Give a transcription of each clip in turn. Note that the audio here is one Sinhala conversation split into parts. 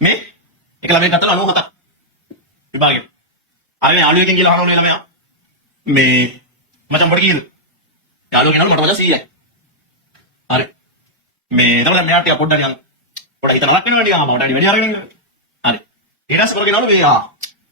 මේ එක ළමයෙක් ගත්තල 97ක් විභාගෙ. අරගෙන යාළුවෙක්ගෙන් කියලා අහනවලු ළමයා. මේ මචං උඹට කීයද? යාළුවා කියනවා මට මචං 100යි. හරි. මේ එතකොට මෙයාට ටික පොඩ්ඩක් නිකන් පොඩ්ඩක් හිත නරක වෙනවා නිකන් මට වැඩි අරගෙන ඉන්න. හරි. ඊට පස්සේ කරගෙනවලු මේ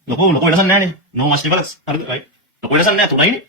ලොකෝ වෙනසක් නැහැ නේ. no much difference. හරිද? right. ලොකෝ වෙනසක් නැහැ තුනයිනේ.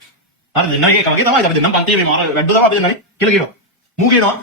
හරිද? දෙන්නා එක වගේ තමයි. අපි දෙන්නම් පන්තියේ මේ මාර වැඩ තමයි අපි දෙන්නනේ කියලා කියනවා. මූ කියනවා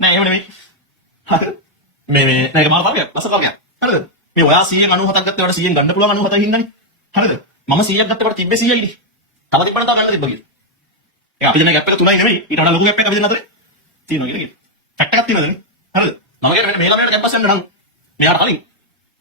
නෑ එහෙම නෙමෙයි. හරි. මේ නෑ ඒක මාර තරගයක්. ලස්ස තරගයක්. හරිද? මේ ඔයා 197ක් ගත්තේ ඔයාලට 100ෙන් ගන්න පුළුවන් 97ක් හින්දානේ. හරිද? මම 100ක් ගත්තකොට තිබ්බේ 100යිනේ. තව තිබ්බනම් තව ගන්න තිබ්බ කියලා. ඒ අපි දෙන ගැප් එක තුනයි නෙමෙයි. ඊට වඩා ලොකු ගැප් එකක් අපි දෙන්න අතරේ තියෙනවා කියලා කියනවා. ෆැක්ට් එකක් තියෙනවද නේ? හරිද? මම කියන්නේ මෙන්න මේ ළමයාට කැම්පස් යන්න නම් මෙයාට කලින්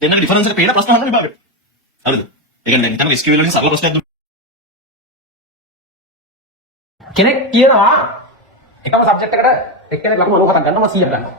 දෙන්නගේ ඩිෆරන්ස් එක පේන ප්‍රශ්න අහන්න විභාගෙට. හරිද? ඒ කියන්නේ දැන් හිතන්න SQL වලින් සරල ප්‍රශ්නයක් දුන්නා. කෙනෙක් කියනවා එකම සබ්ජෙක්ට් එකට එක්කෙනෙක් ලකුණු 97ක් ගන්නවා මම 100ක් ගන්නවා.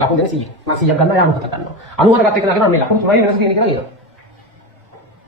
ලකුණු දෙන 100. මම 100ක් ගන්නවා එයා 97ක් ගන්නවා. 97 ගත්ත කෙනා කියනවා මේ ලකුණු තුනයි වෙනස තියෙන කියලා කියනවා.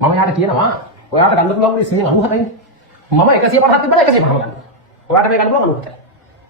මම එයාට කියනවා ඔයාට ගන්න පුළුවන් මේ 100න් 97යිනේ. මම 150ක් තිබ්බම 150ම ගන්නවා. ඔයාට මේ ගන්න පුළුවන් 97යි.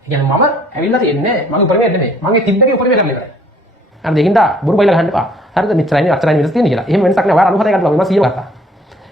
ඒ කියන්නේ මම ඇවිල්ලා තියෙන්නේ මගේ උපරිමය නෙමෙයි. මගේ තිබ්බේ උපරිමය කරන්න ඉවරයි. අර දෙකින්ද බොරු බයිලා ගන්න එපා. හරිද? මෙච්චරයි නේ අච්චරයි වෙනස තියෙන්නේ කියලා. එහෙම වෙනසක් නෑ. ඔයාලා 97යි ගන්න පුළුවන්. මම 100 ගත්තා.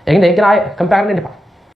ඒකින්ද ඒක නාය කම්පැර් කරන්න එපා.